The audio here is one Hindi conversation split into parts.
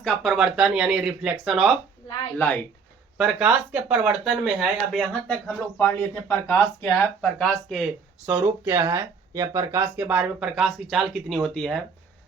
प्रकाश का प्रवर्तन यानी रिफ्लेक्शन ऑफ लाइट। प्रकाश के प्रवर्तन में है। अब यहाँ तक हम लोग पढ़ लिए थे प्रकाश क्या है, प्रकाश के स्वरूप क्या है, या प्रकाश के बारे में, प्रकाश की चाल कितनी होती है।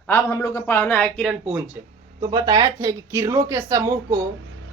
अब हम लोग को पढ़ना है किरण पुंज। तो बताए थे कि किरणों के समूह को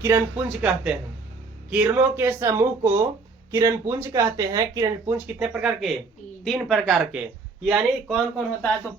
किरण पुंज कहते हैं। किरणों के समूह को किरण पुंज कहते हैं। किरण पुंज कितने प्रकार के? 3 प्रकार के। यानी कौन कौन होता है? तो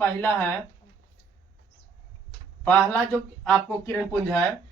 पहला जो आपको किरण पुंज है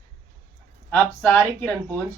अपसारी किरण पुंज,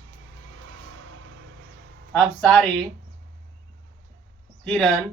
अपसारी किरण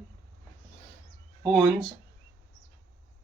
पुंज।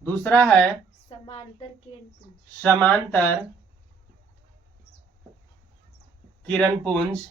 दूसरा है समांतर किरण पुंज, समांतर किरण पुंज।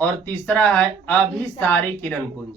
और तीसरा है अभिसारी किरण पुंज।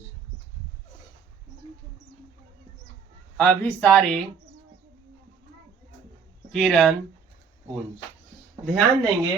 अभिसारी किरण पुंज। ध्यान देंगे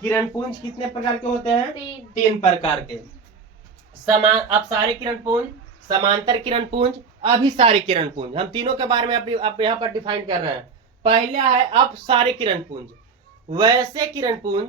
किरण पुंज कितने प्रकार के होते हैं? 3 प्रकार के। अपसारी किरण पुंज, समांतर किरण पुंज, अभिसारी किरण पुंज। हम तीनों के बारे में आप यहाँ पर डिफाइन कर रहे हैं। पहला है अपसारी किरण पुंज। वैसे किरण पुंज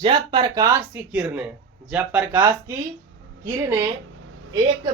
जब प्रकाश की किरणें एक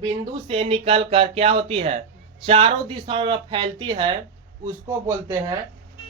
बिंदु से निकलकर क्या होती है, चारों दिशाओं में फैलती है, उसको बोलते हैं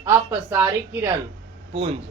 अपसारी किरण पुंज।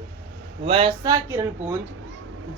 वैसा किरण पुंज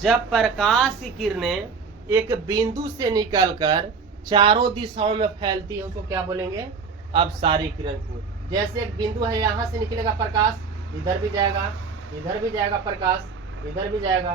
जब प्रकाश की किरणें एक बिंदु से निकलकर चारों दिशाओं में फैलती है, उसको क्या बोलेंगे? अपसारी किरण पुंज। जैसे एक बिंदु है, यहाँ से निकलेगा प्रकाश, इधर भी जाएगा, इधर भी जाएगा प्रकाश, इधर भी जाएगा।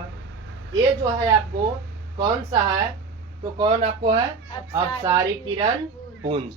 ये जो है आपको कौन सा है? तो कौन आपको है? अपसारी किरण पुंज।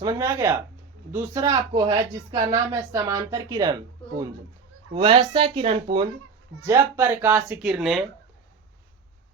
समझ में आ गया? दूसरा आपको है जिसका नाम है समांतर किरण पुंज। वैसा किरण पुंज जब प्रकाश की किरणें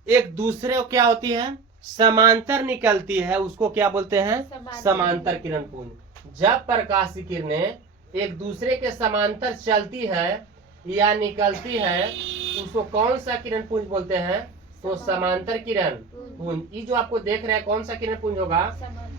एक दूसरे को क्या होती है, समांतर निकलती है, उसको क्या बोलते हैं? समांतर किरण पुंज। जब प्रकाश की किरणें एक दूसरे के समांतर चलती है या निकलती है, उसको कौन सा किरण पुंज बोलते हैं? तो समांतर किरण पुंज। ये जो आपको देख रहे हैं कौन सा किरण पुंज होगा?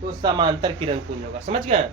तो समांतर किरण पुंज होगा। समझ गए?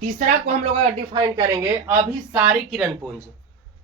तीसरा को हम लोग डिफाइन करेंगे अभिसारी किरण पुंज।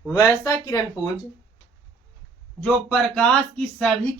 वैसा किरण पुंज जो प्रकाश की सभी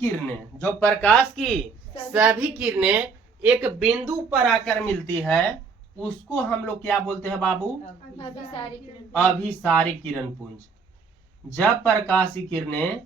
किरणें एक बिंदु पर आकर मिलती है, उसको हम लोग क्या बोलते हैं बाबू? अभिसारी किरण पुंज। जब प्रकाश की किरणें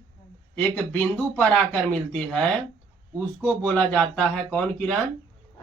एक बिंदु पर आकर मिलती है, उसको बोला जाता है कौन किरण?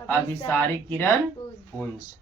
अभिसारी किरण पुंज।